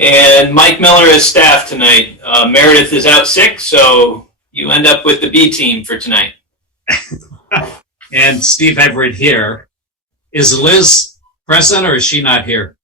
And Mike Miller is staff tonight. Meredith is out sick, so you end up with the B team for tonight. And Steve Everett here. Is Liz present or is she not here?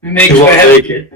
Make it.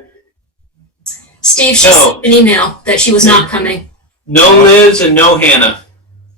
Steve, she sent an email that she was not coming. No Liz and no Hannah.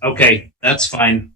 Okay, that's fine.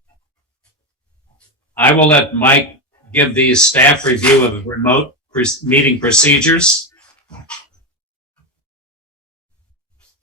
I will let Mike give the staff review of remote meeting procedures.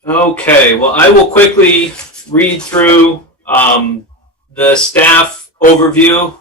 Okay, well, I will quickly read through the staff overview.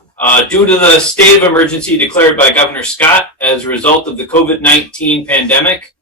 Due to the state of emergency declared by Governor Scott as a result of the COVID-19 pandemic,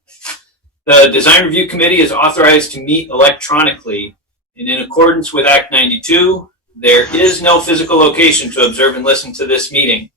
the Design Review Committee is authorized to meet electronically. And in accordance with Act 92, there is no physical location to observe and listen to this meeting.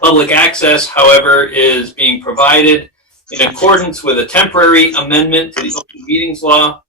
Public access, however, is being provided in accordance with a temporary amendment to the Open Meetings Law.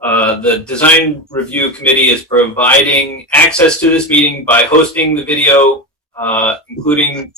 The Design Review Committee is providing access to this meeting by hosting the video, including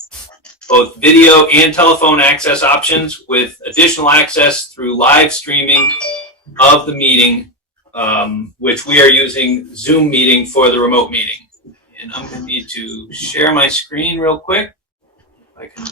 both video and telephone access options, with additional access through live streaming of the meeting, which we are using Zoom meeting for the remote meeting. And I'm going to need to share my screen real quick. I can.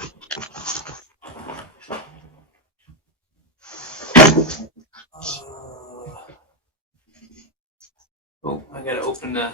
Oh, I gotta open I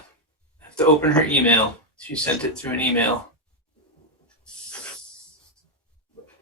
have to open her email. She sent it through an email.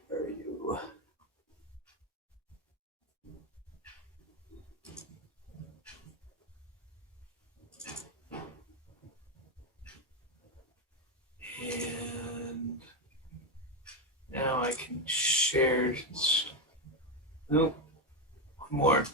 Where are you? And now I can share. Nope. One more.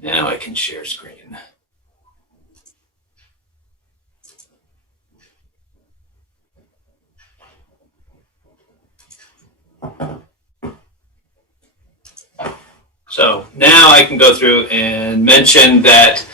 Now I can share screen. So now I can go through and mention that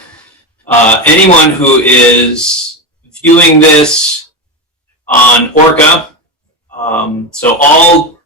anyone who is viewing this on ORCA, so all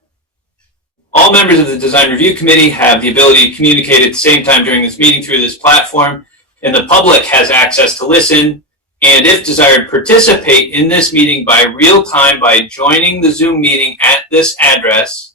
members of the Design Review Committee have the ability to communicate at the same time during this meeting through this platform, and the public has access to listen and, if desired, participate in this meeting by real time by joining the Zoom meeting at this address,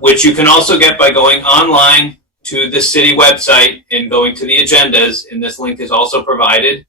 which you can also get by going online to the city website and going to the agendas, and this link is also provided,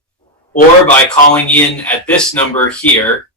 or by calling in at this number here.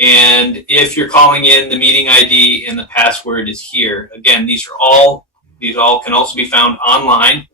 And if you're calling in, the meeting ID and the password is here. Again, these all can also be found online.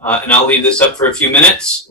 And I'll leave this up for a few minutes.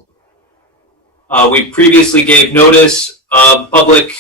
We previously gave notice of public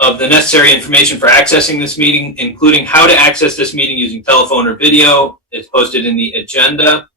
of the necessary information for accessing this meeting, including how to access this meeting using telephone or video. It's posted in the agenda,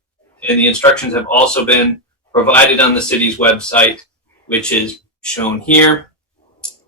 and the instructions have also been provided on the city's website, which is shown here.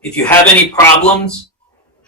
If you have any problems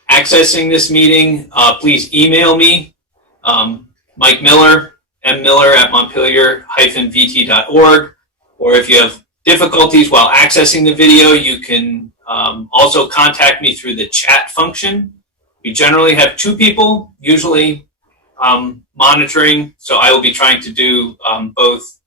accessing this meeting, please email me, Mike Miller, mmiller@montpelier-vt.org. Or if you have difficulties while accessing the video, you can also contact me through the chat function. We generally have 2 people, usually monitoring, so I will be trying to do both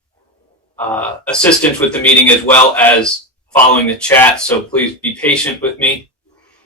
assistance with the meeting as well as following the chat, so please be patient with me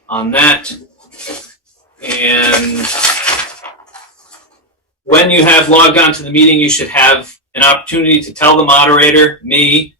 on that. And when you have logged on to the meeting, you should have an opportunity to tell the moderator, me,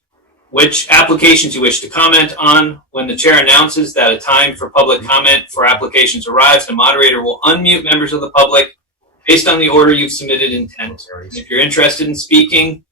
which applications you wish to comment on. When the chair announces that a time for public comment for applications arrives, the moderator will unmute members of the public based on the order you've submitted intent. If you're interested in speaking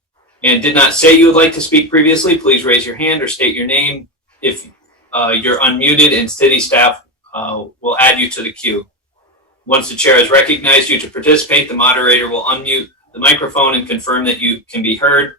and did not say you would like to speak previously, please raise your hand or state your name. If you're unmuted, and city staff will add you to the queue. Once the chair has recognized you to participate, the moderator will unmute the microphone and confirm that you can be heard.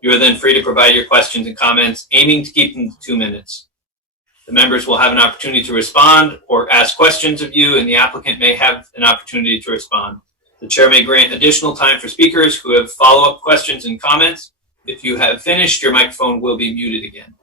You are then free to provide your questions and comments, aiming to keep them to 2 minutes. The members will have an opportunity to respond or ask questions of you, and the applicant may have an opportunity to respond. The chair may grant additional time for speakers who have follow-up questions and comments. If you have finished, your microphone will be muted again.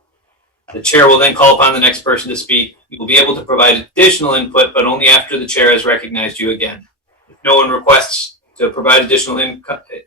The chair will then call upon the next person to speak. You will be able to provide additional input, but only after the chair has recognized you again. If no one requests to provide additional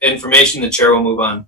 information, the chair will move on.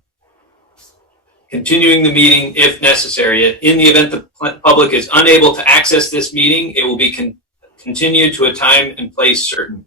Continuing the meeting if necessary. In the event the public is unable to access this meeting, it will be continued to a time and place certain.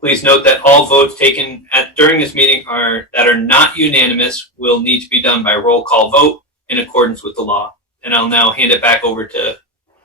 Please note that all votes taken during this meeting that are not unanimous will need to be done by roll call vote in accordance with the law. And I'll now hand it back over to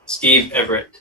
Steve Everett.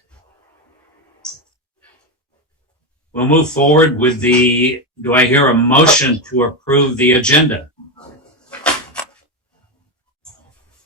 We'll move forward with do I hear a motion to approve the agenda?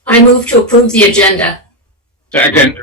I move to approve the agenda. Second.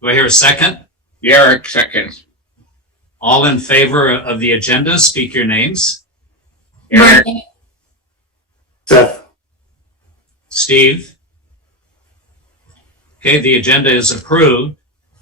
Do I hear a second? Yerrick, second. All in favor of the agenda, speak your names. Yerrick. Martha. Seth. Steve? Okay, the agenda is approved.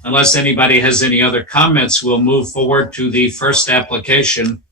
Unless anybody has any other comments, we'll move forward to the first application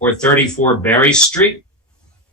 for 34 Berry Street,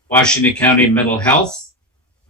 Washington County Mental Health,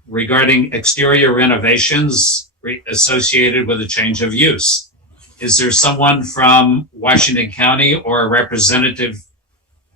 regarding exterior renovations associated with a change of use. Is there someone from Washington County or a representative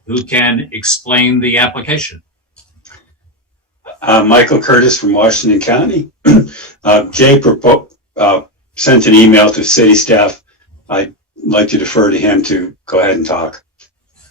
who can explain the application? Michael Curtis from Washington County. Jay sent an email to city staff. I'd like to defer to him to go ahead and talk.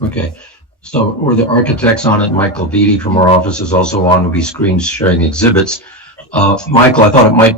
Okay, so we're the architects on it. Michael Beatty from our office is also on. We'll be screen sharing exhibits. Michael, I thought it might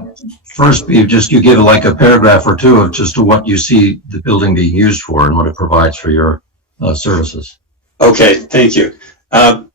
first be just you give like a paragraph or two of just to what you see the building being used for and what it provides for your services. Okay, thank you.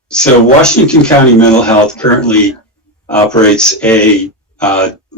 So Washington County Mental Health currently operates a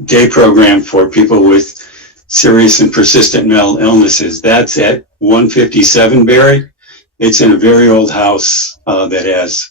day program for people with serious and persistent mental illnesses. That's at 157 Berry. It's in a very old house that has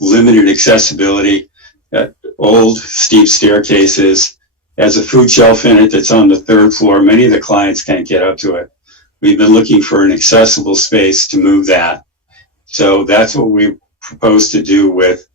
limited accessibility, old steep staircases, has a food shelf in it that's on the 3rd floor. Many of the clients can't get up to it. We've been looking for an accessible space to move that. So that's what we propose to do with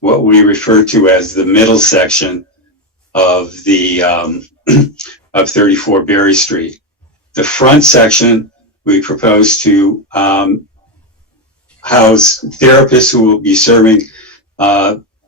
what we refer to as the middle section of the of 34 Berry Street. The front section, we propose to house therapists who will be serving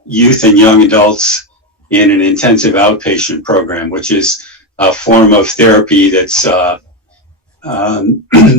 youth and young adults in an intensive outpatient program, which is a form of therapy that's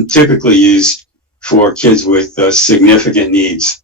typically used for kids with significant needs.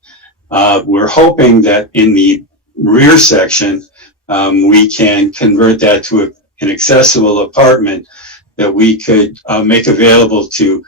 We're hoping that in the rear section, we can convert that to an accessible apartment that we could make available to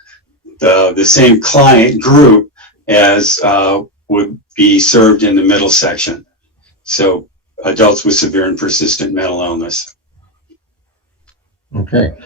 the same client group as would be served in the middle section. So adults with severe and persistent mental illness. Okay,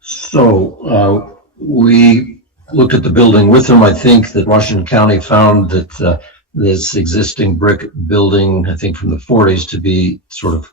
so we looked at the building with them. I think that Washington County found that this existing brick building, I think from the 40s, to be sort of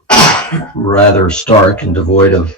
rather stark and devoid of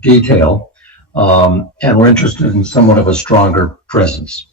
detail. And we're interested in somewhat of a stronger presence.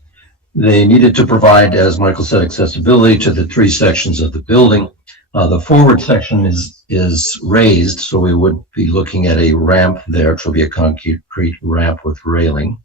They needed to provide, as Michael said, accessibility to the 3 sections of the building. The forward section is raised, so we would be looking at a ramp there, which will be a concrete ramp with railing.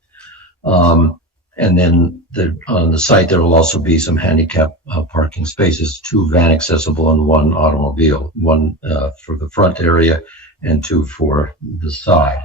And then on the site, there will also be some handicap parking spaces, 2 van accessible and 1 automobile, 1 for the front area and 2 for the side.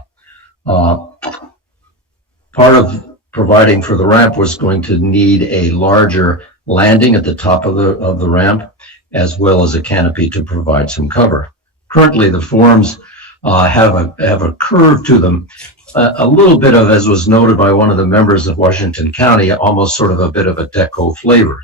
Part of providing for the ramp was going to need a larger landing at the top of the ramp, as well as a canopy to provide some cover. Currently, the forms have a curve to them, a little bit of, as was noted by one of the members of Washington County, almost sort of a bit of a deco flavor.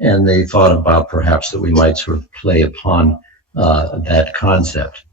And they thought about perhaps that we might sort of play upon that concept.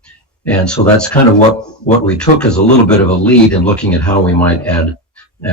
And so that's kind of what we took as a little bit of a lead in looking at how we might add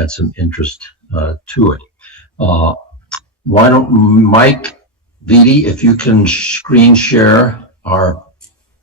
some interest to it. Why don't Mike Beatty, if you can screen share our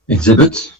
exhibits.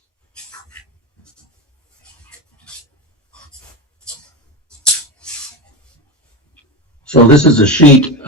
So this is a sheet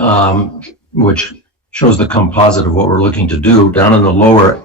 which shows the composite of what we're looking to do. Down in the lower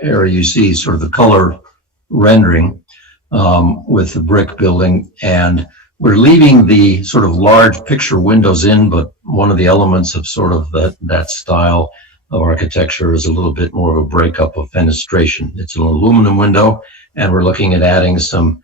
area, you see sort of the color rendering with the brick building, and we're leaving the sort of large picture windows in, but one of the elements of sort of that style of architecture is a little bit more of a breakup of fenestration. It's an aluminum window, and we're looking at adding some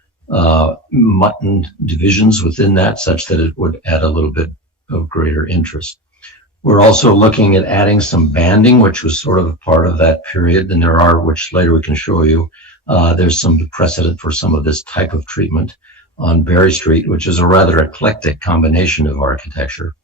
mutton divisions within that, such that it would add a little bit of greater interest. We're also looking at adding some banding, which was sort of a part of that period, and there are, which later we can show you, there's some precedent for some of this type of treatment on Berry Street, which is a rather eclectic combination of architecture.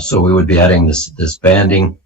So we would be adding this banding,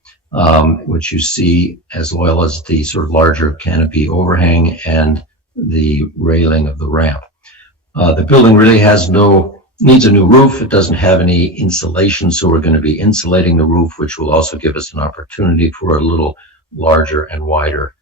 which you see, as well as the sort of larger canopy overhang and the railing of the ramp. The building really needs a new roof. It doesn't have any insulation, so we're going to be insulating the roof, which will also give us an opportunity for a little larger and wider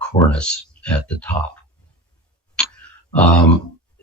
cornice at the top.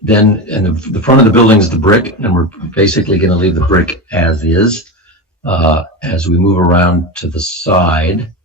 Then in the front of the building is the brick, and we're basically going to leave the brick as is. As we move around to the side,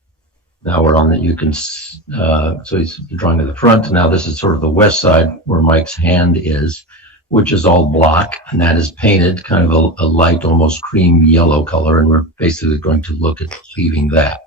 now we're on that, you can, so he's drawing to the front. Now this is sort of the west side where Mike's hand is, which is all block, and that is painted kind of a light, almost cream yellow color, and we're basically going to look at leaving that.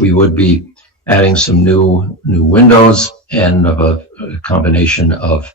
We would be adding some new windows and of a combination of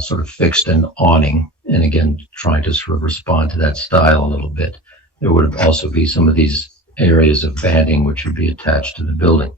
sort of fixed and awning, and again, trying to sort of respond to that style a little bit. There would also be some of these areas of banding which would be attached to the building.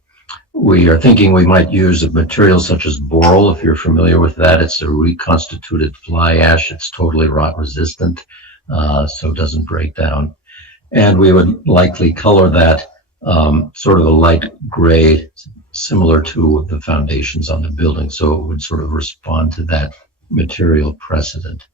We are thinking we might use a material such as boral, if you're familiar with that. It's a reconstituted fly ash. It's totally rot resistant, so it doesn't break down. And we would likely color that sort of a light gray, similar to the foundations on the building, so it would sort of respond to that material precedent.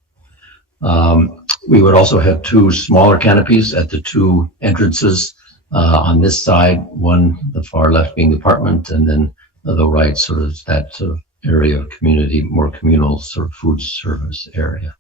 We would also have two smaller canopies at the two entrances on this side, one, the far left being the apartment, and then the right sort of that sort of area of community, more communal sort of food service area.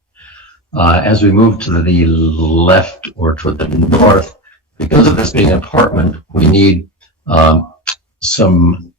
As we move to the left or toward the north, because of this being an apartment, we need some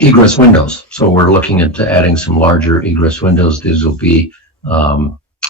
egress windows. So we're looking into adding some larger egress windows. These will be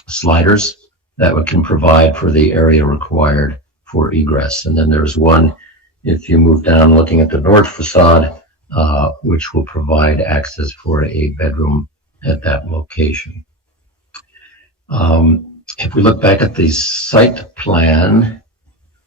sliders that can provide for the area required for egress. And then there's one, if you move down looking at the north facade, which will provide access for a bedroom at that location. If we look back at the site plan,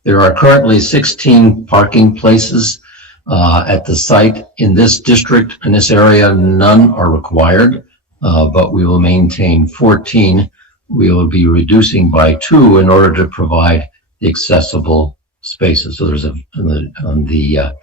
there are currently 16 parking places at the site. In this district, in this area, none are required, but we will maintain 14. We will be reducing by 2 in order to provide the accessible spaces. So there's on the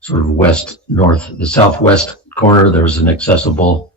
sort of the southwest corner, there's an accessible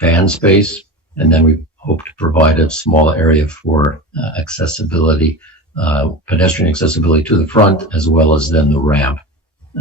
van space, and then we hope to provide a small area for accessibility, pedestrian accessibility to the front, as well as then the ramp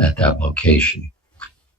at that location.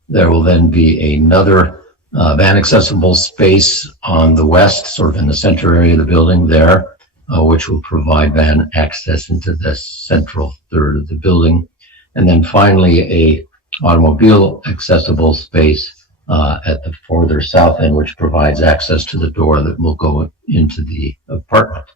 There will then be another van accessible space on the west, sort of in the center area of the building there, which will provide van access into the central third of the building. And then finally, a automobile accessible space at the further south end, which provides access to the door that will go into the apartment.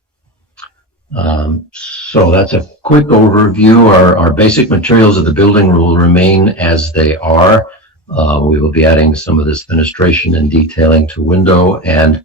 So that's a quick overview. Our basic materials of the building will remain as they are. We will be adding some of this fenestration and detailing to window and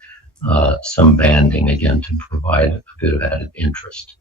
some banding, again, to provide a bit of added interest.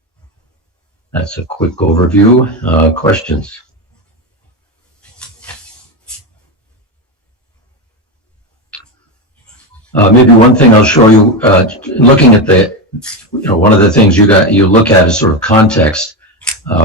That's a quick overview. Questions? Maybe one thing I'll show you, looking at one of the things you look at is sort of context.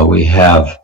We have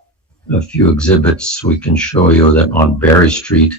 a few exhibits we can show you that on Berry Street.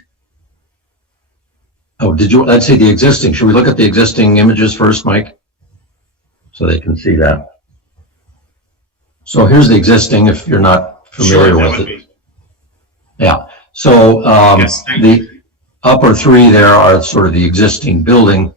Oh, let's see the existing. Should we look at the existing images first, Mike? So they can see that. So here's the existing, if you're not familiar with it. Yeah. So the upper 3 there are sort of the existing building,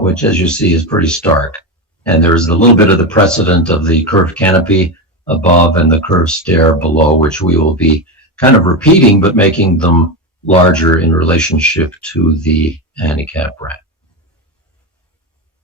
which, as you see, is pretty stark. And there's a little bit of the precedent of the curved canopy above and the curved stair below, which we will be kind of repeating, but making them larger in relationship to the handicap ramp.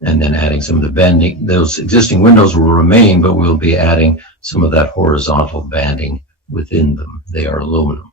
And then adding some of the banding. Those existing windows will remain, but we'll be adding some of that horizontal banding within them. They are aluminum.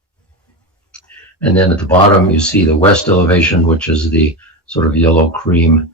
And then at the bottom, you see the west elevation, which is the sort of yellow cream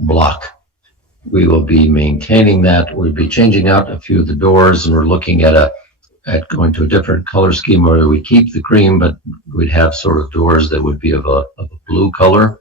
block. We will be maintaining that. We'll be changing out a few of the doors, and we're looking at going to a different color scheme where we keep the cream, but we'd have sort of doors that would be of a blue color.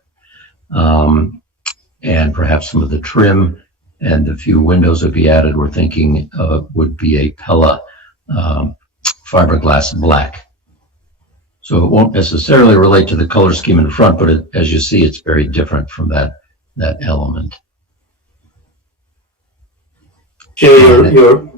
And perhaps some of the trim and the few windows that be added, we're thinking would be a Pella fiberglass black. So it won't necessarily relate to the color scheme in front, but as you see, it's very different from that element. Jay,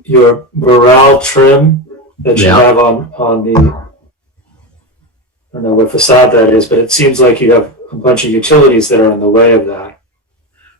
your morale trim that you have on the, I don't know what facade that is, but it seems like you have a bunch of utilities that are in the way of that.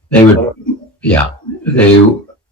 They would, yeah.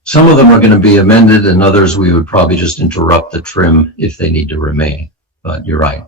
Some of them are going to be amended, and others we would probably just interrupt the trim if they need to remain. But you're right.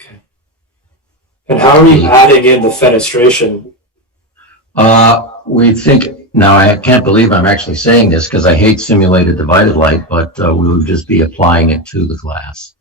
Okay. And how are you adding in the fenestration? We think, now I can't believe I'm actually saying this because I hate simulated divided light, but we would just be applying it to the glass.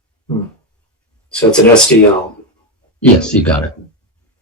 So it's an SDL. Yes, you got it.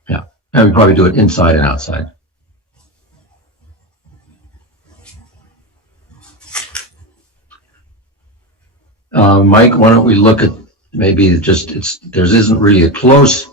Yeah. And we probably do it inside and outside. Mike, why don't we look at maybe just, there isn't really a close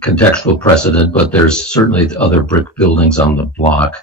contextual precedent, but there's certainly other brick buildings on the block,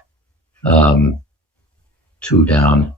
two down.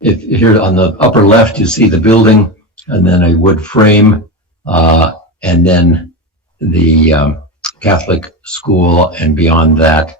If here on the upper left, you see the building and then a wood frame, and then the Catholic school, and beyond that,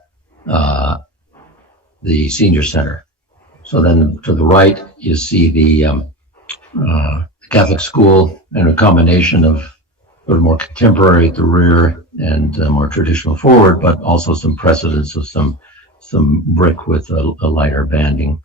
the senior center. So then to the right, you see the Catholic school and a combination of sort of more contemporary at the rear and more traditional forward, but also some precedents of some brick with a lighter banding.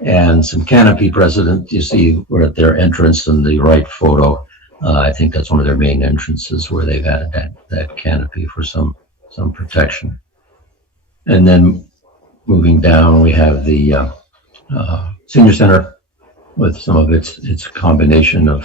And some canopy precedent, you see we're at their entrance in the right photo. I think that's one of their main entrances where they've added that canopy for some protection. And then moving down, we have the senior center with some of its combination of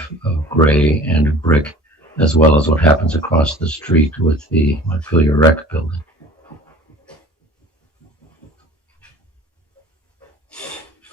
gray and brick, as well as what happens across the street with the Montpelier Rec building.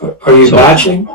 Are you matching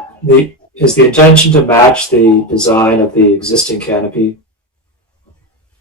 is the intention to match the design of the existing canopy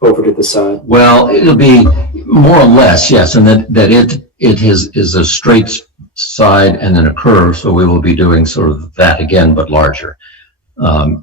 over to the side? Well, it'll be more or less, yes, and that it is a straight side and then a curve, so we will be doing sort of that again, but larger.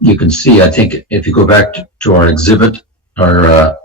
You can see, I think, if you go back to our exhibit, no,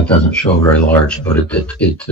it doesn't show very large, but it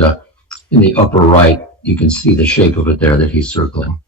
in the upper right, you can see the shape of it there that he's circling.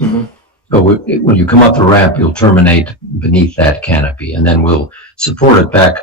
Mm-hmm. So when you come up the ramp, you'll terminate beneath that canopy, and then we'll support it back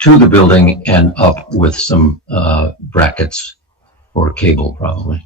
to the building and up with some brackets or cable probably.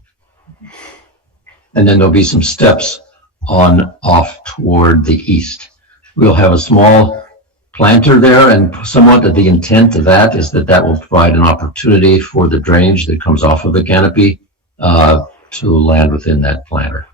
And then there'll be some steps off toward the east. We'll have a small planter there, and somewhat the intent of that is that will provide an opportunity for the drainage that comes off of the canopy to land within that planter.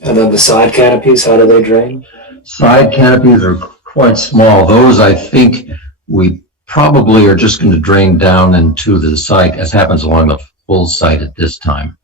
And then the side canopies, how do they drain? Side canopies are quite small. Those, I think, we probably are just going to drain down into the site, as happens along the full site at this time,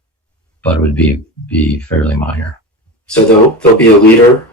but it would be fairly minor. So there'll be a leader?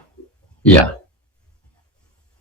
Yeah.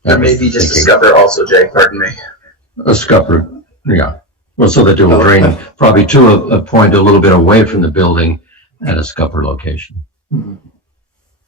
There may be just a scupper also, Jay, pardon me. A scupper, yeah. Well, so that it will drain probably to a point a little bit away from the building at a scupper location. Mm-hmm.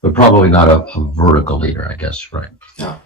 But probably not a vertical leader, I guess, right? No,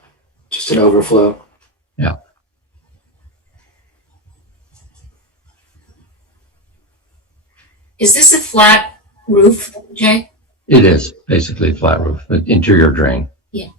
just an overflow. Yeah. Is this a flat roof, Jay? It is basically a flat roof, an interior drain. Yeah.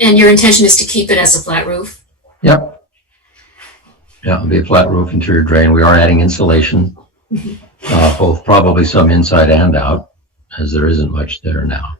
And your intention is to keep it as a flat roof? Yep. Yeah, it'll be a flat roof, interior drain. We are adding insulation. Mm-hmm. both probably some inside and out, as there isn't much there now.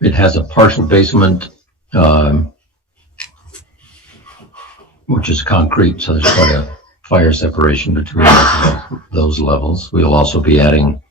It has a partial basement, which is concrete, so there's quite a fire separation between those levels. We'll also be adding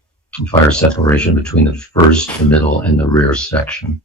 fire separation between the first, the middle, and the rear section.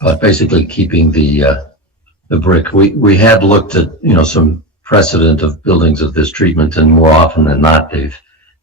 But basically keeping the brick. We had looked at, some precedent of buildings of this treatment, and more often than not, they've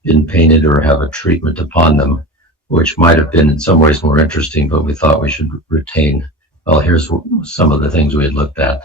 been painted or have a treatment upon them, which might have been in some ways more interesting, but we thought we should retain, well, here's some of the things we had looked at,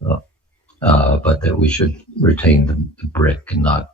but that we should retain the brick and not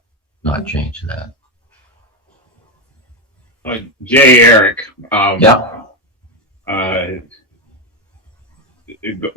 change that. Jay, Eric. Yeah.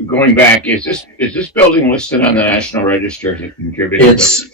Going back, is this building listed on the National Register as a contributing? It's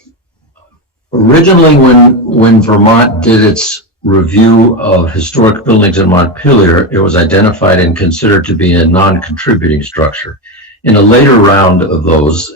originally when Vermont did its review of historic buildings in Montpelier, it was identified and considered to be a non-contributing structure. In a later round of those,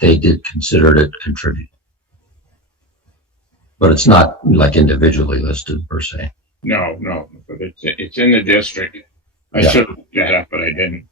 they did consider it contributing. But it's not like individually listed per se. No, but it's in the district. I should have looked that up, but I didn't.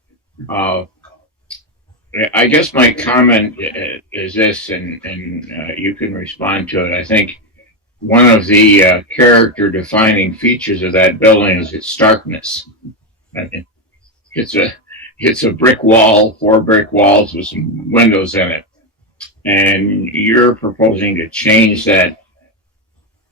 I guess my comment is this, and you can respond to it. I think one of the character-defining features of that building is its starkness. I mean, it's a brick wall, 4 brick walls with some windows in it, and you're proposing to change that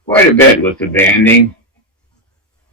quite a bit with the banding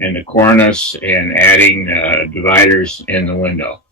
and the cornice and adding dividers in the window.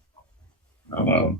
I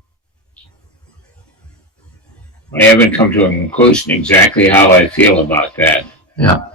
haven't come to a conclusion exactly how I feel about that. Yeah.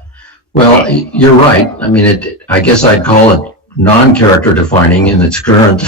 Well, you're right. I mean, I guess I'd call it non-character defining in its current.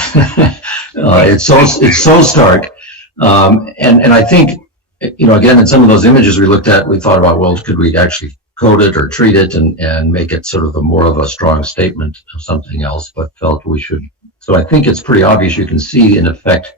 It's so stark. And I think, again, in some of those images we looked at, we thought about, well, could we actually coat it or treat it and make it sort of more of a strong statement of something else, but felt we should. So I think it's pretty obvious. You can see, in effect,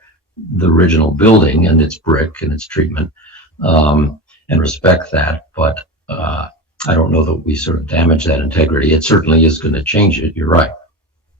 the original building and its brick and its treatment, and respect that. But I don't know that we sort of damage that integrity. It certainly is going to change it. You're right.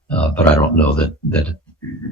But I don't know that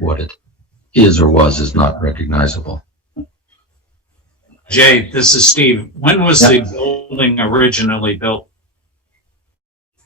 what it is or was is not recognizable. Jay, this is Steve. When was the building originally built?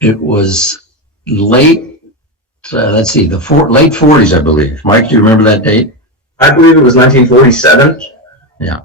It was late, let's see, late 40s, I believe. Mike, do you remember that date? I believe it was 1947. Yeah.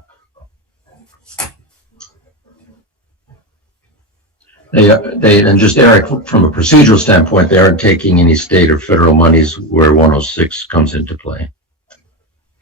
They and just Eric, from a procedural standpoint, they aren't taking any state or federal monies where 106 comes into play.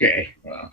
Okay, well,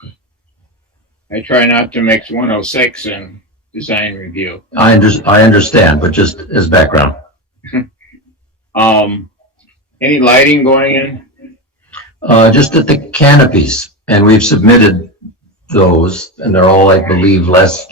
I try not to mix 106 and design review. I understand, but just as background. Any lighting going in? Just at the canopies, and we've submitted those, and they're all, I believe, less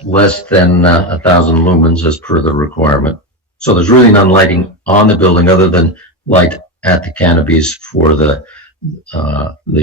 than 1,000 lumens as per the requirement. So there's really none lighting on the building other than light at the canopies for the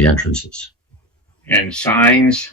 entrances. And signs?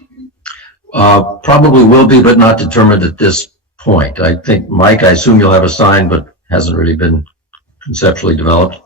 Probably will be, but not determined at this point. I think, Mike, I assume you'll have a sign, but hasn't really been conceptually developed.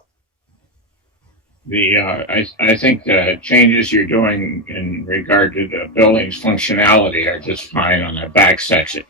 I think the changes you're doing in regard to the building's functionality are just fine on the back section.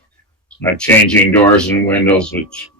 Changing doors and windows, which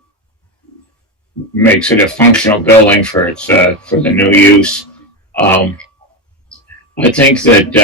makes it a functional building for its for the new use. I think that,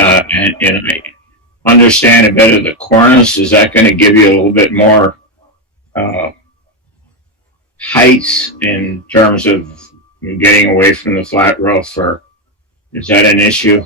and I understand a bit of the cornice. Is that going to give you a little bit more height in terms of getting away from the flat roof, or is that an issue?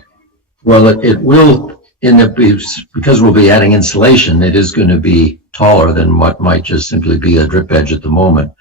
Well, it will, because we'll be adding insulation, it is going to be taller than what might just simply be a drip edge at the moment.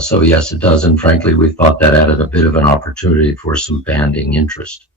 So yes, it does. And frankly, we thought that added a bit of an opportunity for some banding interest.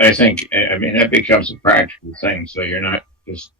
I think, I mean, that becomes a practical thing. So you're not just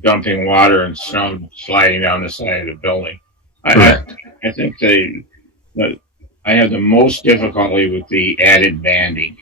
dumping water and snow sliding down the side of the building. I think I have the most difficulty with the added banding.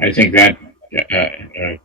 I think that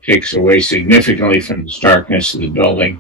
takes away significantly from the starkness of the building.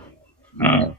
And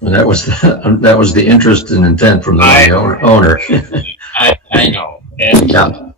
that was the interest and intent from the owner. I know, and Yeah.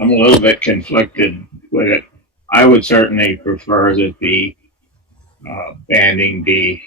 I'm a little bit conflicted with it. I would certainly prefer that the banding be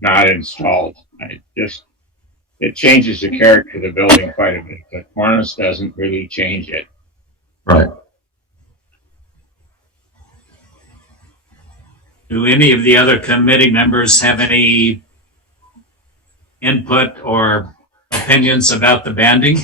not installed. It changes the character of the building quite a bit. The cornice doesn't really change it. Right. Do any of the other committee members have any input or opinions about the banding?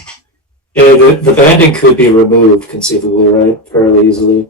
Yeah, the banding could be removed conceivably, right? Fairly easily,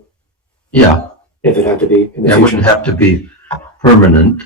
Yeah. if it had to be in the It future. wouldn't have to be permanent.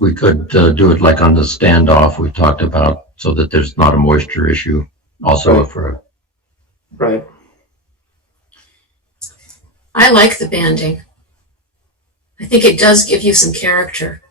We could do it like on the standoff we talked about, so that there's not a moisture issue. Also, for Right. I like the banding. I think it does give you some character.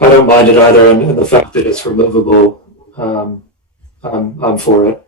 I don't mind it either, and the fact that it's removable, I'm for it.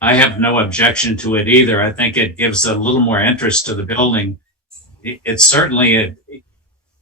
I have no objection to it either. I think it gives a little more interest to the building. It certainly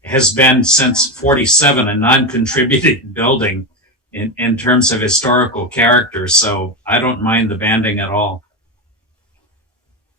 has been since 47 a non-contributing building in terms of historical character, so I don't mind the banding at all.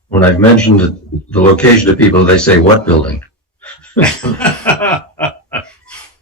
when I've mentioned the location to people, they say, "What building?"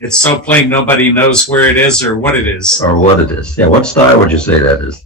It's so plain nobody knows where it is or what it is. Or what it is. Yeah, what style would you say that is?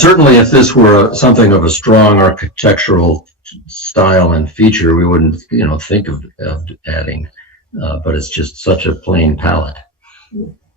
Certainly if this were something of a strong architectural style and feature, we wouldn't, think of adding, but it's just such a plain palette.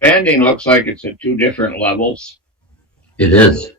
Banding looks like it's at two different levels. It is.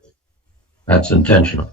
That's intentional.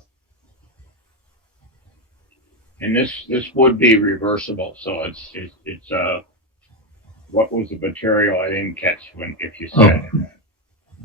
And this would be reversible, so it's what was the material? I didn't catch if you said.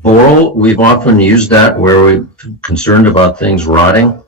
Boral, we've often used that where we're concerned about things rotting.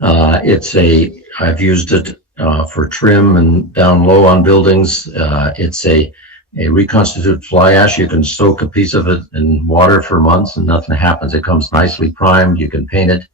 I've used it for trim and down low on buildings. It's a reconstituted fly ash. You can soak a piece of it in water for months and nothing happens. It comes nicely primed. You can paint it.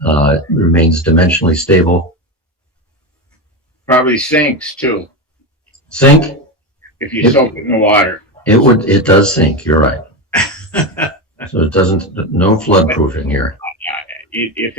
It remains dimensionally stable. Probably sinks too. Sink? If you soak it in the water. It does sink. You're right. So it doesn't, no flood proofing here. If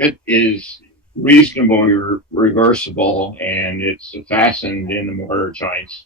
it is reasonably reversible and it's fastened in the mortar joints,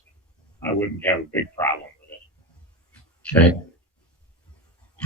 I wouldn't have a big problem with it. Okay.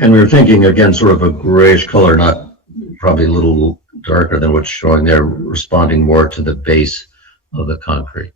And we were thinking again, sort of a grayish color, not probably a little darker than what's showing there, responding more to the base of the concrete.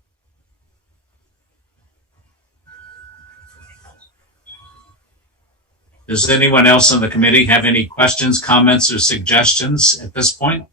Does anyone else on the committee have any questions, comments, or suggestions at this point?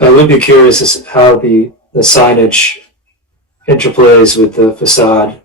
I would be curious as how the signage interplays with the facade.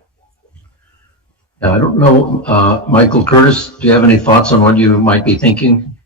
Now, I don't know, Michael Curtis, do you have any thoughts on what you might be thinking?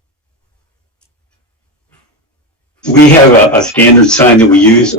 We have a standard sign that we use.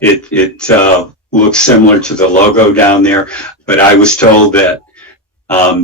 It looks similar to the logo down there, but I was told that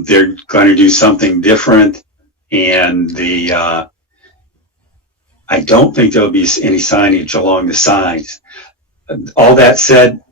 they're going to do something different, and I don't think there'll be any signage along the sides. All that said,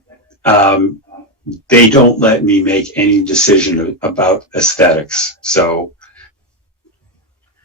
they don't let me make any decision about aesthetics, so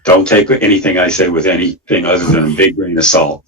don't take anything I say with anything other than a big grain of salt.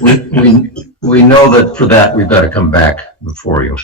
We know that for that, we've got to come back before you.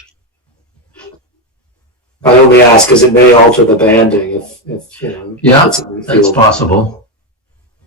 I only ask because it may alter the banding if Yeah, it's in the that's field. possible.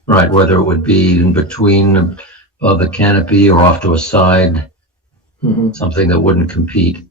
Right, whether it would be in between above the canopy or off to a side, something that wouldn't compete.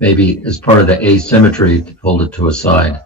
Maybe as part of the asymmetry, hold it to a side.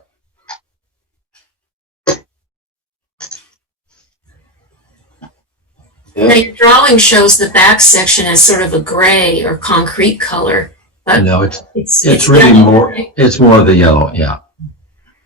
Yeah. Now, your drawing shows the back section as sort of a gray or concrete color, but No, it's it's really yellow, more, right? it's more of the yellow, yeah.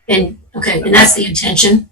And that's the intention.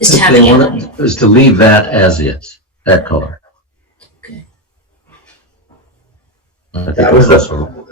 Is to If have they yellow. want it, is to leave that as is, that color. Okay. I think That was that's the- also-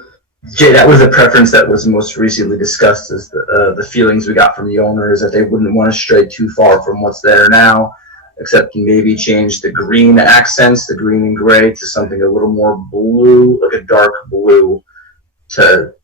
Jay, that was the preference that was most recently discussed. Is the feelings we got from the owners that they wouldn't want to stray too far from what's there now, except maybe change the green accents, the green and gray, to something a little more blue, like a dark blue, to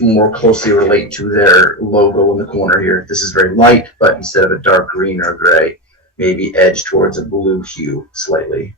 more closely relate to their logo in the corner here. This is very light, but instead of a dark green or gray, maybe edge towards a blue hue slightly.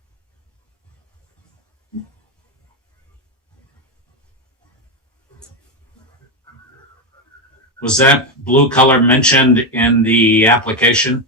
Was that blue color mentioned in the application?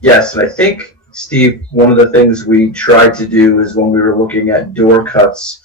Yes, and I think, Steve, one of the things we tried to do is when we were looking at door cuts,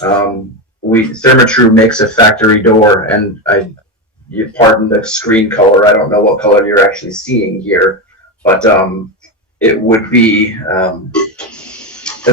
Therma-Tru makes a factory door, and you pardon the screen color, I don't know what color you're actually seeing here, but it would be a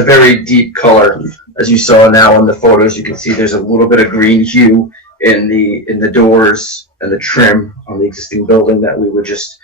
very deep color. As you saw now in the photos, you can see there's a little bit of green hue in the doors and the trim on the existing building that we would just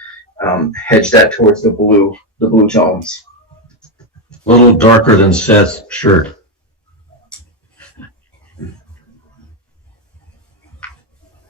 hedge that towards the blue tones. a little darker than Seth's shirt.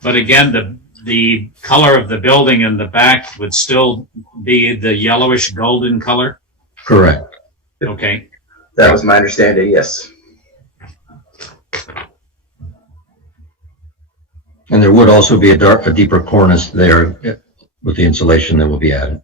But again, the color of the building in the back would still be the yellowish golden color? Correct. Okay. That was my understanding, yes. And there would also be a deeper cornice there with the insulation that will be added.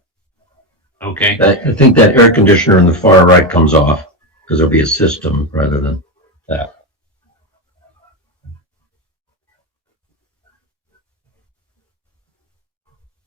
Okay. I think that air conditioner in the far right comes off because there'll be a system rather than that.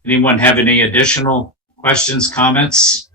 Anyone have any additional questions, comments?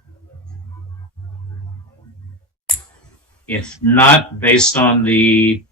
If not, based on the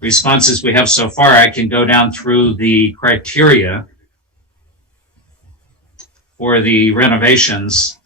responses we have so far, I can go down through the criteria for the renovations.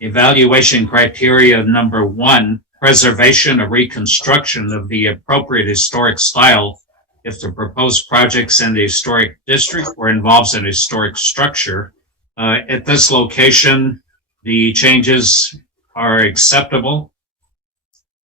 Evaluation criteria number 1, preservation or reconstruction of the appropriate historic style if the proposed project's in the historic district or involves an historic structure. At this location, the changes are acceptable.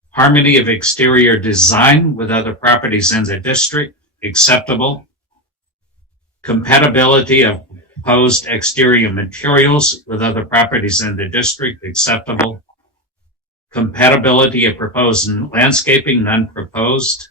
Harmony of exterior design with other properties in the district, acceptable. Compatibility of proposed exterior materials with other properties in the district, acceptable. Compatibility of proposed landscaping, none proposed.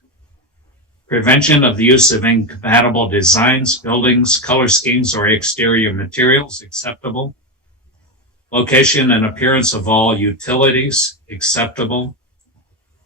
Prevention of the use of incompatible designs, buildings, color schemes, or exterior materials, acceptable. Location and appearance of all utilities, acceptable.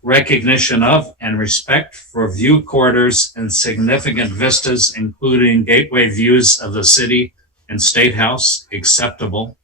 Recognition of and respect for view corridors and significant vistas, including gateway views of the city and State House, acceptable.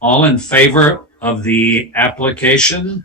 All in favor of the application,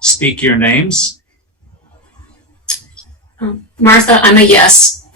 speak your names. Martha, I'm a yes.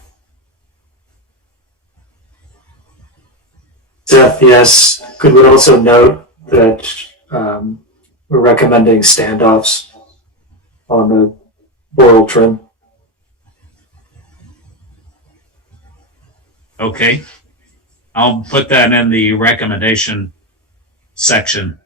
Seth, yes. Could we also note that we're recommending standoffs on the boral trim? Okay. I'll put that in the recommendation section.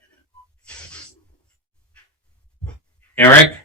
Eric?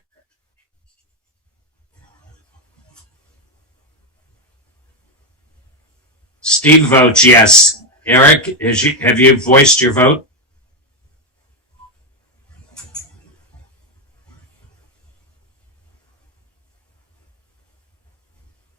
Steve votes yes. Eric, have you voiced your vote?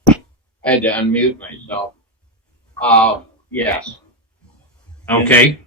I had to unmute myself. Yes. Okay.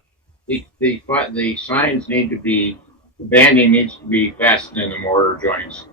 The signs need to be, the banding needs to be fastened in the mortar joints.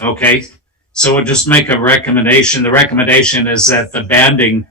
Okay. So we'll just make a recommendation. The recommendation is that the banding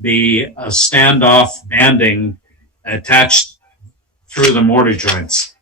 be a standoff banding attached through the mortar joints.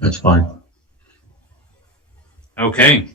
That's fine. Okay.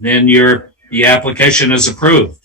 Then the application is approved.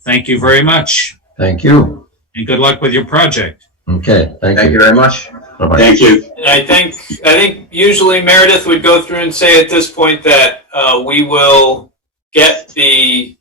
Thank you very much. Thank you. And good luck with your project. Okay, thank Thank you. you very much. Bye-bye. Thank you. And I think usually Meredith would go through and say at this point that we will get the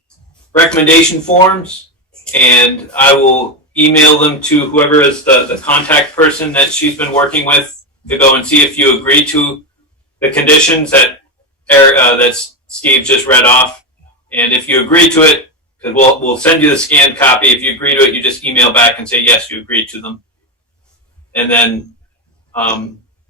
recommendation forms, and I will email them to whoever is the contact person that she's been working with to go and see if you agree to the conditions that Steve just read off. And if you agree to it, because we'll send you the scanned copy. If you agree to it, you just email back and say yes, you agree to them, and then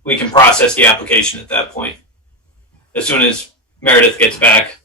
we can process the application at that point as soon as Meredith gets back.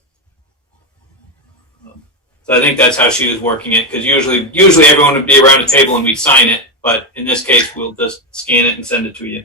So I think that's how she was working it, because usually everyone would be around a table and we'd sign it, but in this case we'll just scan it and send it to you.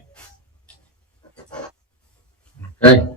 Okay,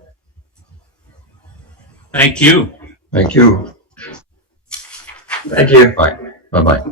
Thank you. thank you. Thank you. Bye. Bye-bye.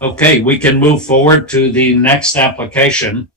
Okay, we can move forward to the next application,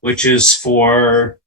which is for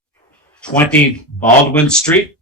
20 Baldwin Street.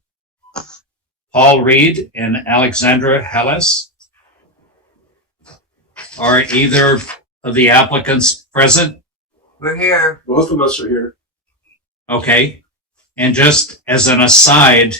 Paul Reed and Alexandra Hellis. Are either of the applicants present? We're here. Both of us are here. Okay. And just as an aside,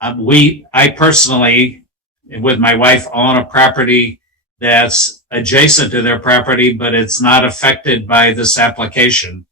I personally, with my wife, own a property that's adjacent to their property, but it's not affected by this application.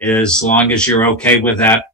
As long as you're okay with that,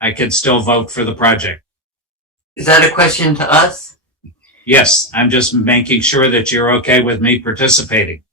I can still vote for the project. Is that a question to us? Yes, I'm just making sure that you're okay with me participating.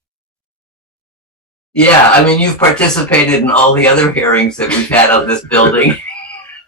Yeah, I mean, you've participated in all the other hearings that we've had on this building.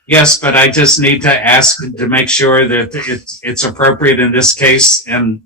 Yes, but I just need to ask to make sure that it's appropriate in this case. And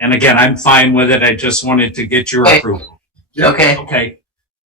again, I'm fine with it. I just wanted to get your Okay. approval. Okay. Okay.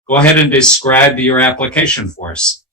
Go ahead and describe your application for us.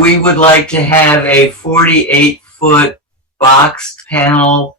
We would like to have a 48-foot box panel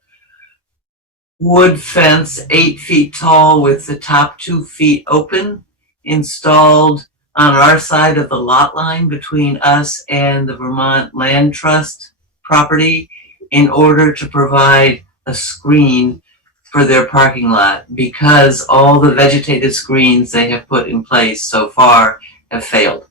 wood fence, 8 feet tall with the top 2 feet open, installed on our side of the lot line between us and the Vermont Land Trust property in order to provide a screen for their parking lot, because all the vegetative screens they have put in place so far have failed.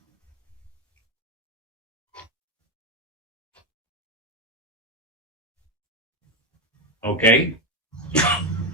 Okay.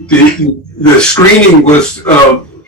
The screening was,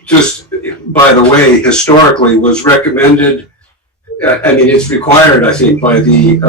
just by the way, historically was recommended. I mean, it's required, I think, by the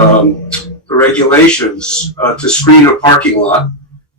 regulations to screen a parking lot.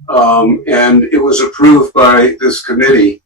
And it was approved by this committee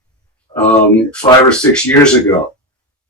5 or 6 years ago.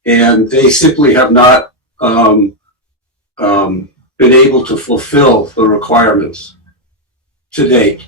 And they simply have not been able to fulfill the requirements to date.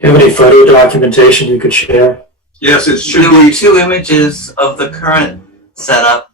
Do you have any photo documentation you could share? Yes, it should There were be. 2 images of the current setup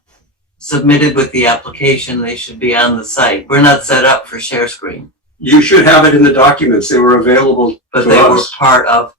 submitted with the application. They should be on the site. We're not set up for share screen, You should have it in the documents. They were available but to they were us. part of,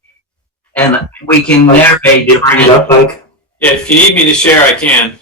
and we can narrate. Can you bring it up, Mike? Yeah, if you need me to share, I can.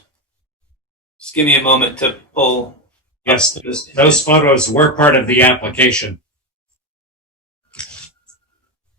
Just give me a moment to pull. Yes, those photos were part of the application.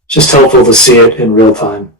Just helpful to see it in real time.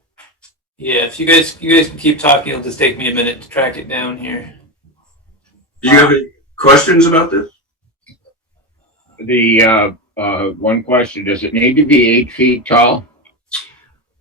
Yeah, if you guys can keep talking, it'll just take me a minute to track it down here. Do you have any questions about this? The one question, does it need to be 8 feet tall?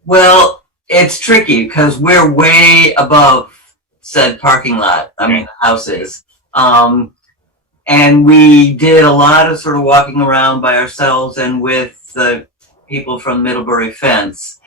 Well, it's tricky because we're way above said parking lot. I mean, the house is. And we did a lot of sort of walking around by ourselves and with the people from Middlebury Fence.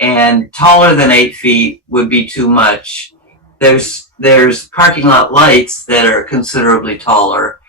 And taller than 8 feet would be too much. There's parking lot lights that are considerably taller.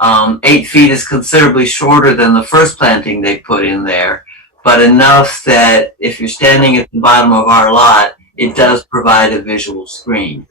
8 feet is considerably shorter than the first planting they put in there, but enough that if you're standing at the bottom of our lot, it does provide a visual screen.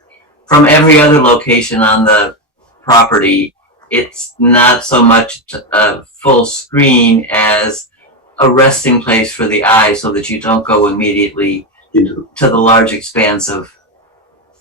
From every other location on the property, it's not so much a full screen as a resting place for the eye so that you don't go immediately to the large expanse of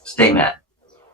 stay mat.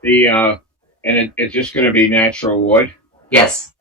And it's just going to be natural wood? Yes.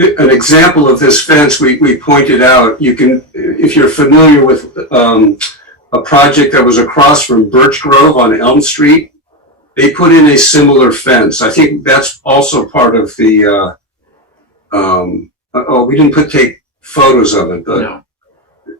an example of this fence we pointed out, you can, if you're familiar with a project that was across from Birch Grove on Elm Street, they put in a similar fence. I think that's also part of the, we didn't take photos of it, but no.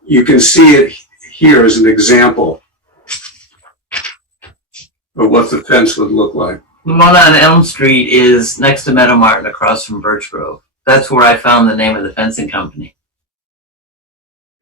You can see it here as an example of what the fence would look like. The one on Elm Street is next to Meadow Martin across from Birch Grove. That's where I found the name of the fencing company.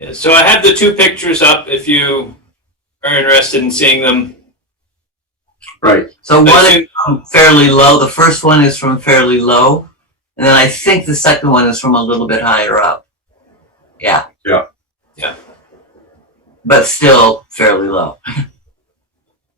Yeah, so I have the two pictures up if you are interested in seeing them. Right. So one is from fairly low. The first one is from fairly low. And then I think the second one is from a little bit higher up. Yeah. Yeah. Yeah. But still fairly low.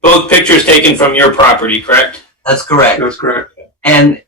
Both pictures taken from your property, correct? That's correct. That's correct. And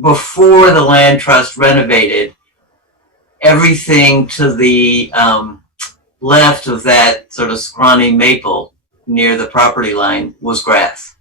before the land trust renovated, everything to the left of that sort of scrawny maple near the property line was grass.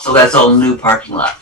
So that's all new parking lot.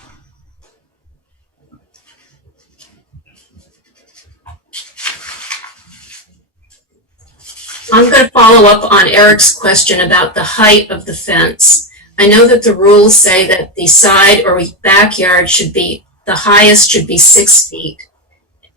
I'm going to follow up on Eric's question about the height of the fence. I know that the rules say that the side or backyard should be, the highest should be 6 feet.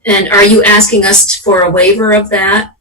And are you asking us for a waiver of that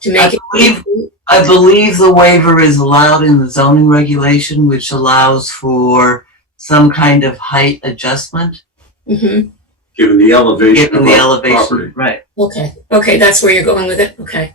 to make it 8 feet? I believe the waiver is allowed in the zoning regulation, which allows for some kind of height adjustment. Mm-hmm. Given the elevation Given the elevation, property. Right. Okay. Okay, that's where you're going with it. Okay.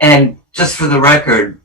And just for the record,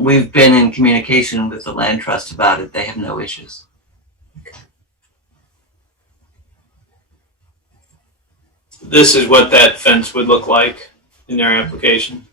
we've been in communication with the land trust about it. They have no issues. This is what that fence would look like in their application.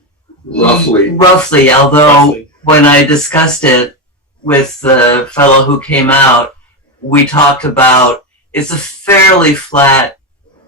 Roughly, although when I discussed it with the fellow who came out, we talked about it's a fairly flat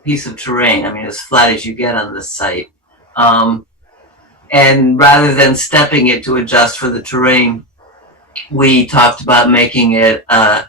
piece of terrain. I mean, as flat as you get on this site. And rather than stepping it to adjust for the terrain, we talked about making it a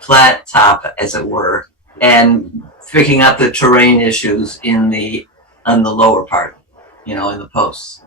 flat top, as it were, and picking up the terrain issues on the lower part, in the posts,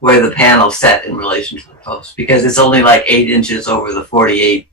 where the panel's set in relation to the post, because it's only like 8 inches over the 48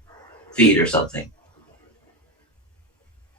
feet or something.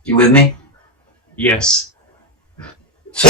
You with me? Yes. So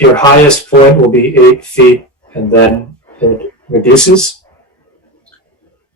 your highest point will be 8 feet, and then it reduces?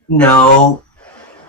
No.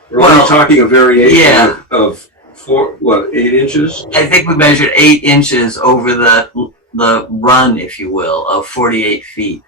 We're only talking a variation of 8 inches? I think we measured 8 inches over the run, if you will, of 48 feet.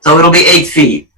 So it'll be 8 feet.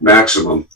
Maximum.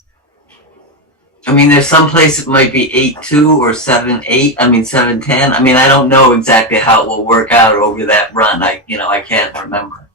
I mean, there's some place it might be 8.2 or 7.8. I mean, 7.10. I mean, I don't know exactly how it will work out over that run. I can't remember.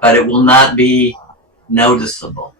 But it will not be noticeable.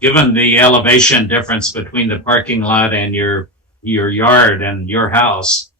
Given the elevation difference between the parking lot and your yard and your house,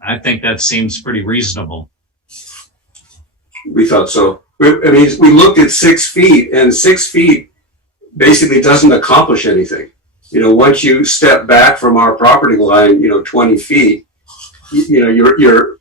I think that seems pretty reasonable. We thought so. We looked at 6 feet, and 6 feet basically doesn't accomplish anything. Once you step back from our property line, 20 feet, your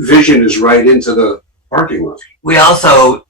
vision is right into the parking lot. We also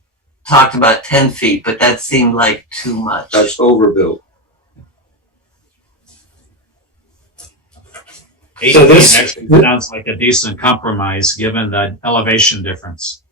talked about 10 feet, but that seemed like too much. That's overbuilt. 8 So feet actually sounds like a decent compromise given the elevation difference.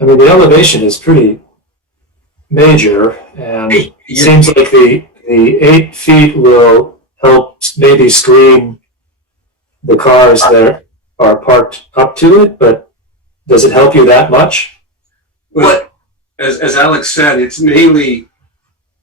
I mean, the elevation is pretty major, and it seems like the 8 feet will help maybe screen the cars that are parked up to it, but does it help you that much? Well, as Alex said, it's mainly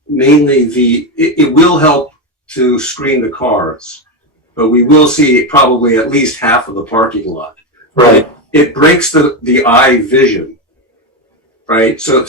it will help to screen the cars, but we will see probably at least half of the parking lot. Right. It breaks the eye vision, right? So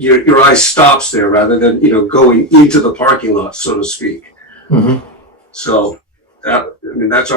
your eye stops there rather than going into the parking lot, so to speak. Mm-hmm. So that's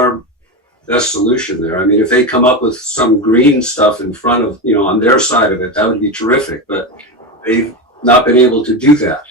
best solution there. I mean, if they come up with some green stuff in front of, on their side of it, that would be terrific, but they've not been able to do that.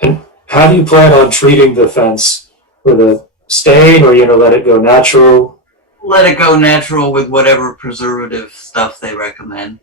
And how do you plan on treating the fence? With a stain, or let it go natural? Let it go natural with whatever preservative stuff they recommend,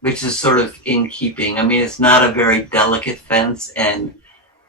which is sort of in keeping. I mean, it's not a very delicate fence, and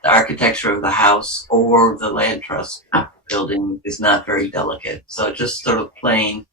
the architecture of the house or the land trust building is not very delicate. So just sort of plain,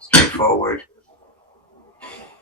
straightforward.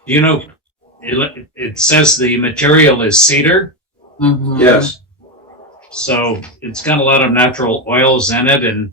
It says the material is cedar. Mm-hmm. Yes. So it's got a lot of natural oils in it, and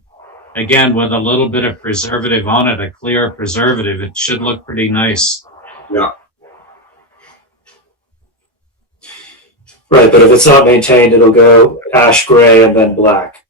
again, with a little bit of preservative on it, a clear preservative, it should look pretty nice. Yeah. Right, but if it's not maintained, it'll go ash gray and then black,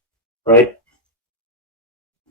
right?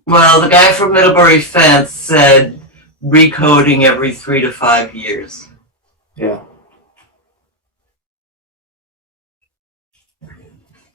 Well, the guy from Middlebury Fence said recoating every 3 to 5 years. Yeah.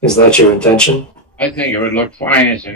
Is that your intention? I think it would look fine as an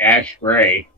ash gray,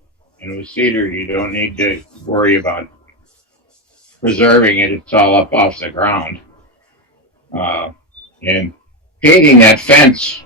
and with cedar, you don't need to worry about preserving it. It's all up off the ground. And painting that fence,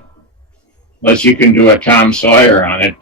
unless you can do a Tom Sawyer on it.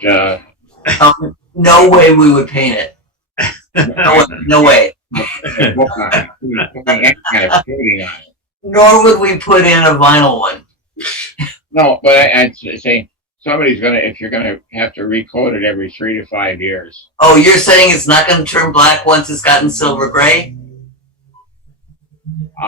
No way we would paint it. No way. Nor would we put in a vinyl one. No, but I'd say somebody's if you're gonna have to recoat it every 3 to 5 years. Oh, you're saying it's not going to turn black once it's gotten silver gray?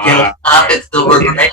It'll stop at silver gray?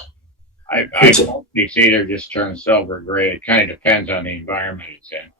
I hope the cedar just turns silver gray. It kind of depends on the environment it's in.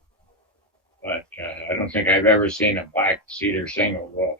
But I don't think I've ever seen a black cedar single wall.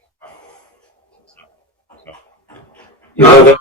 Do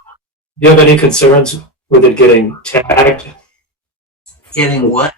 you have any concerns with it getting tagged? Getting what?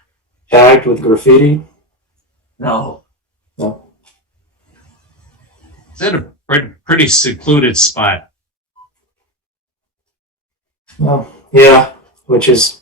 Tagged with graffiti? No. No. It's in a pretty secluded spot. Well, yeah, which is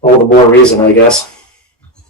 all the more reason, I guess.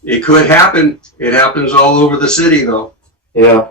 It could happen. It happens all over the city, though. Yeah.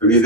I mean,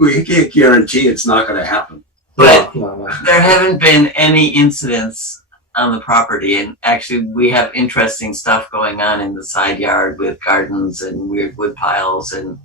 we can't guarantee it's not going to happen. But No. there haven't been any incidents on the property, and actually we have interesting stuff going on in the side yard with gardens and weird wood piles, and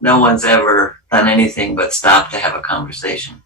no one's ever done anything but stop to have a conversation.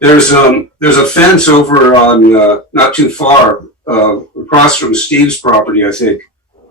There's a fence over on not too far across from Steve's property, I think,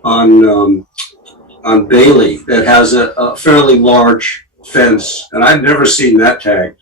on Bailey, that has a fairly large fence, and I've never seen that tagged.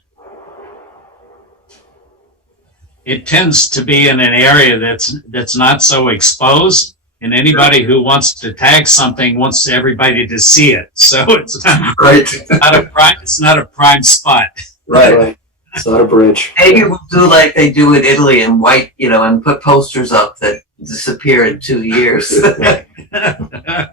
It tends to be in an area that's not so exposed, and anybody who wants to tag something wants everybody to see it. So it's not, Right. it's not a prime spot. Right. It's not a bridge. Maybe we'll do like they do in Italy and white, and put posters up that disappear in 2 years.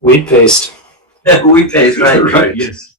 Wheat paste. We paste, right? Right. Yes.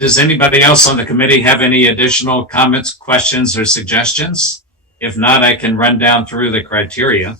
Does anybody else on the committee have any additional comments, questions, or suggestions? If not, I can run down through the criteria.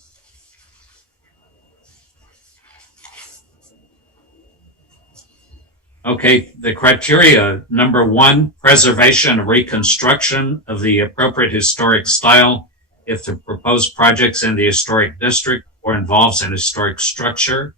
Okay, the criteria, number 1, preservation and reconstruction of the appropriate historic style if the proposed project's in the historic district or involves an historic structure,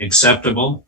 acceptable.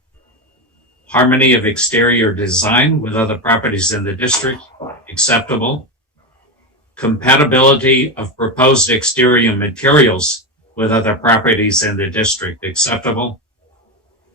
Harmony of exterior design with other properties in the district, acceptable. Compatibility of proposed exterior materials with other properties in the district, acceptable.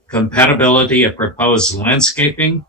Compatibility of proposed landscaping.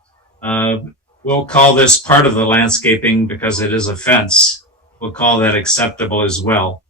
We'll call this part of the landscaping because it is a fence. We'll call that acceptable as well.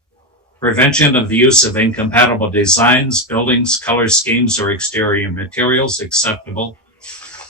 Prevention of the use of incompatible designs, buildings, color schemes, or exterior materials, acceptable.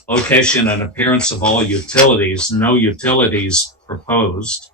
Location and appearance of all utilities, no utilities proposed.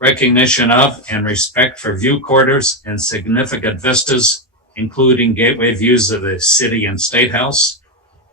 Recognition of and respect for view corridors and significant vistas, including gateway views of the city and state house,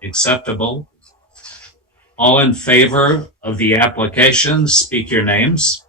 acceptable. All in favor of the application, speak your names.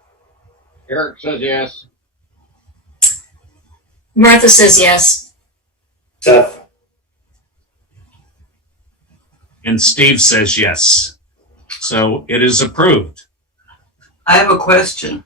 Eric says yes. Martha says yes. Seth? And Steve says yes. So it is approved. I have a question.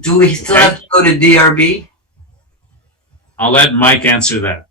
Do we still have to go to DRB? I'll let Mike answer that.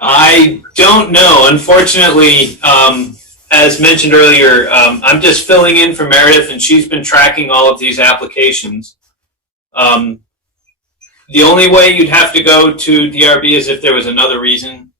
I don't know. Unfortunately, as mentioned earlier, I'm just filling in for Meredith, and she's been tracking all of these applications. The only way you'd have to go to DRB is if there was another reason.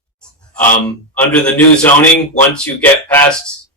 Under the new zoning, once you get past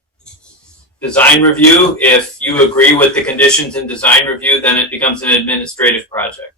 design review, if you agree with the conditions in design review, then it becomes an administrative project.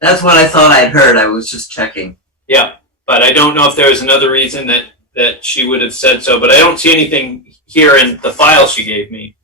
That's what I thought I'd heard. I was just checking. Yeah, but I don't know if there was another reason that she would have said so, but I don't see anything here in the file she gave me.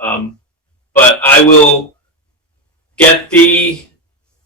But I will get the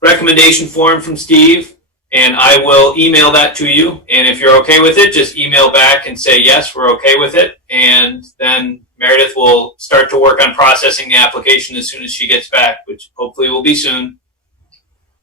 recommendation form from Steve, and I will email that to you. And if you're okay with it, just email back and say, yes, we're okay with it. And then Meredith will start to work on processing the application as soon as she gets back, which hopefully will be soon.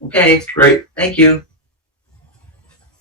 Okay, Great. thank you.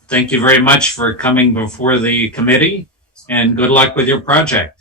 Thank you very much for coming before the committee, and good luck with your project.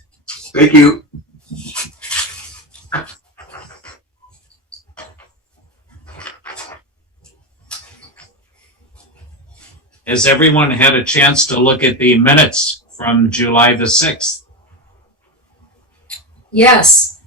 Thank you. Has everyone had a chance to look at the minutes from July the 6th? Yes.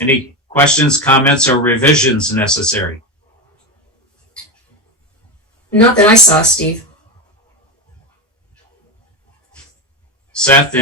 Any questions, comments, or revisions necessary? Not that I saw, Steve. Seth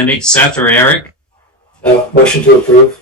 or Eric? Motion to approve.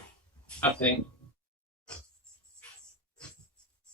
Nothing.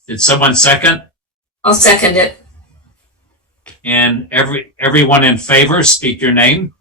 Did someone second? I'll second it. And everyone in favor, speak your name.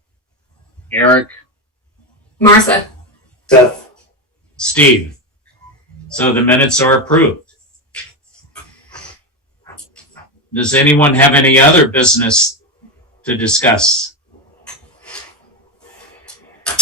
Eric, Martha. Seth. Steve. So the minutes are approved. Does anyone have any other business to discuss?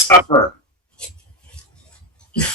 upper. Okay.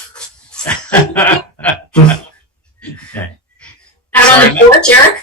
Out on the porch, Eric?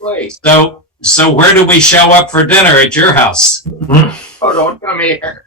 Wait, So where do we show up for dinner at your house? oh, don't come here.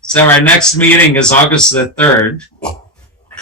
So our next meeting is August the 3rd.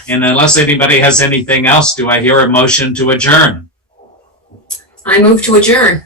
And unless anybody has anything else, do I hear a motion to adjourn? I move to adjourn.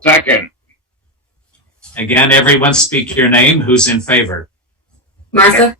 Second, Again, everyone speak your name. Who's in favor? Martha?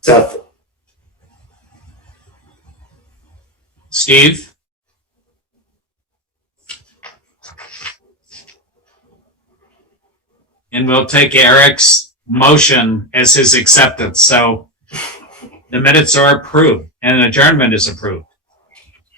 Seth. Steve? And we'll take Eric's motion as his acceptance. So the minutes are approved and adjournment is approved.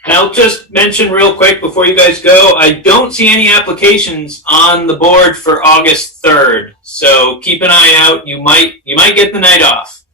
And I'll just mention real quick before you guys go, I don't see any applications on the board for August 3rd. So keep an eye out. You might get the night off.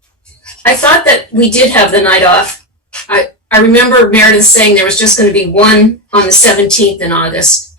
I thought that we did have the night off. I remember Meredith saying there was just going to be one on the 17th in August.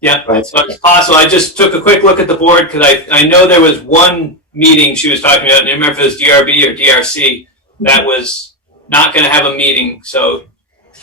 Yeah, Right. so it's possible. I just took a quick look at the board because I know there was one meeting she was talking about, and I remember if it was DRB or DRC, that was not going to have a meeting. So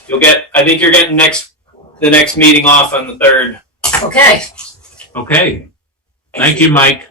I think you're getting the next meeting off on the 3rd. Okay. Okay. Thank you, Mike.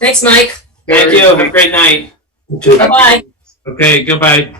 Thanks, Mike. Thank you. Have a great night. You too. Bye-bye. Okay, goodbye.